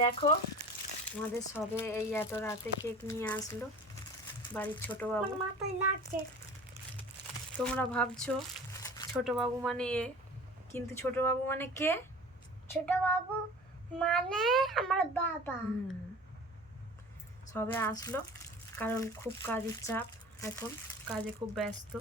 দেখো আমাদের সবে এই এত রাতে কেক নিয়ে আসলো বাড়ির ছোট বাবু। মাথায় লাগছে। তোমরা ভাবছো ছোট বাবু মানে এ, কিন্তু ছোট বাবু মানে কে? ছোট বাবু মানে আমার বাবা। সবে আসলো কারণ খুব কাজের চাপ, এখন কাজে খুব ব্যস্ত।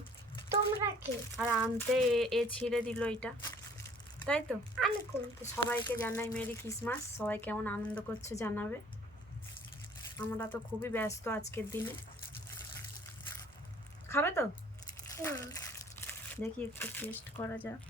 তোমরা কে? আর আনতে এ ছিঁড়ে দিল এটা, তাই তো? আমি কই? তো সবাইকে জানাই মেরি ক্রিসমাস। সবাই কেমন আনন্দ করছে জানাবে। আমরা তো খুবই ব্যস্ত আজকের দিনে। খাবে তো? না, দেখি একটু টেস্ট করা যাক।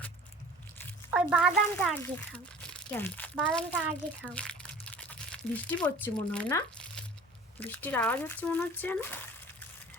ওই বাদামটা আগে খাও। কেন? বাদামটা আগে খাও। বৃষ্টি পড়ছে মনে হয় না? বৃষ্টির আওয়াজ হচ্ছে মনে হচ্ছে না?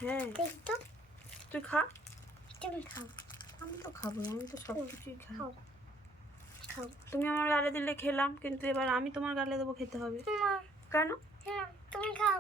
হ্যাঁ, দেখ তো, তুই খা। তুমি খাও। আমি তো খাবো, আমি তো সব কিছুই খাই। খাও খাও। তুমি আমার গালে দিলে খেলাম, কিন্তু এবার আমি তোমার গালে দেবো, খেতে হবে। না, কেন? হ্যাঁ, তুমি খাও।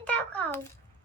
এটাও খাও।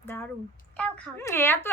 দারুণ। এটাও খাও। এত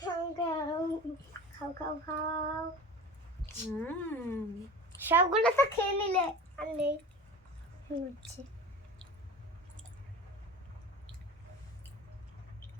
খাও খাও খাও খাও। হুম, সবগুলো তো খেয়ে নিলে আর নেই হচ্ছে।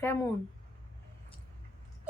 কেমন?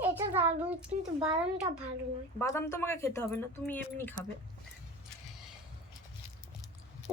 এটা দারুণ, কিন্তু বাদামটা ভালো নয়। বাদাম তোমাকে খেতে হবে না, তুমি এমনি খাবে।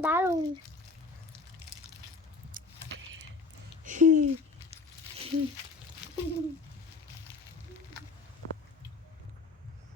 দারুণ।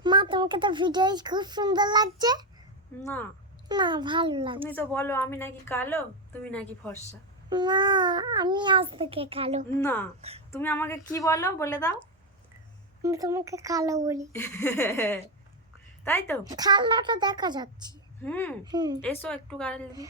মা, তোমাকে তো ভিডিও খুব সুন্দর লাগছে। না, না, ভালো লাগছে। তুমি তো বলো আমি নাকি কালো, তুমি নাকি ফর্সা। না, আমি আজ থেকে কালো। না, তুমি আমাকে কি বলো বলে দাও। আমি তোমাকে কালো বলি। তাই তো? খেলনাটা দেখা যাচ্ছে। হুম। এসো একটু গাড়ি দিবি,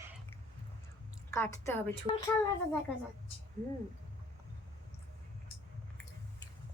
কাটতে হবে ছুটি। খেলনাটা দেখা যাচ্ছে।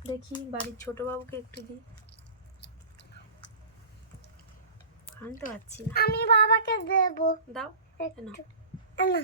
দেখি বাড়ির ছোট বাবুকে একটু দিই। আনতে পারছি না। আমি বাবাকে দেব। দাও। একটু না, না,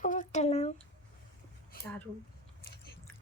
পুরোটা নাও। দারুণ।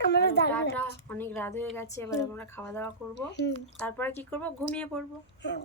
আমার চলো, দারুণ টাটা। লাগছে। অনেক রাত হয়ে গেছে, এবার আমরা খাওয়া দাওয়া করব। হুম। তারপরে কি করব? ঘুমিয়ে পড়বো। হুম।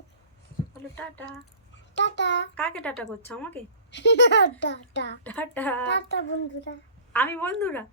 বলো টাটা। টাটা। কাকে টাটা করছো? আমাকে টাটা। টাটা। টাটা বন্ধুরা। আমি বন্ধুরা?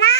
না,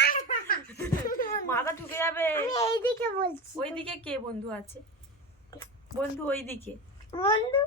মাথা ঢুকে যাবে। আমি এইদিকে বলছি। ওইদিকে কে বন্ধু আছে? বন্ধু ওইদিকে। বন্ধু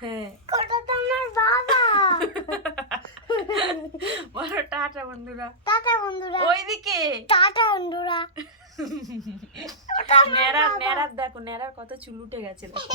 হ্যাঁ, ওটা তো আমার বাবা। বলো টাটা বন্ধুরা। টাটা বন্ধুরা। ওইদিকে টাটা বন্ধুরা। ওটা আমার নেড়ার বাবা। নেড়ার দেখো, নেড়ার কত চুল উঠে গেছে দেখো।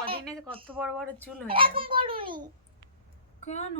কদিনে কত বড় বড় চুল হয়ে গেছে। এখন বলুনি। কেন?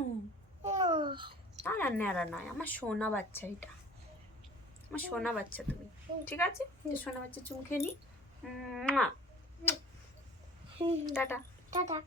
না নেড়া নয়, আমার সোনা বাচ্চা এটা। আমার সোনা বাচ্চা তুমি, ঠিক আছে? সোনা বাচ্চা চুম খেয়ে নি। টাটা। টাটা।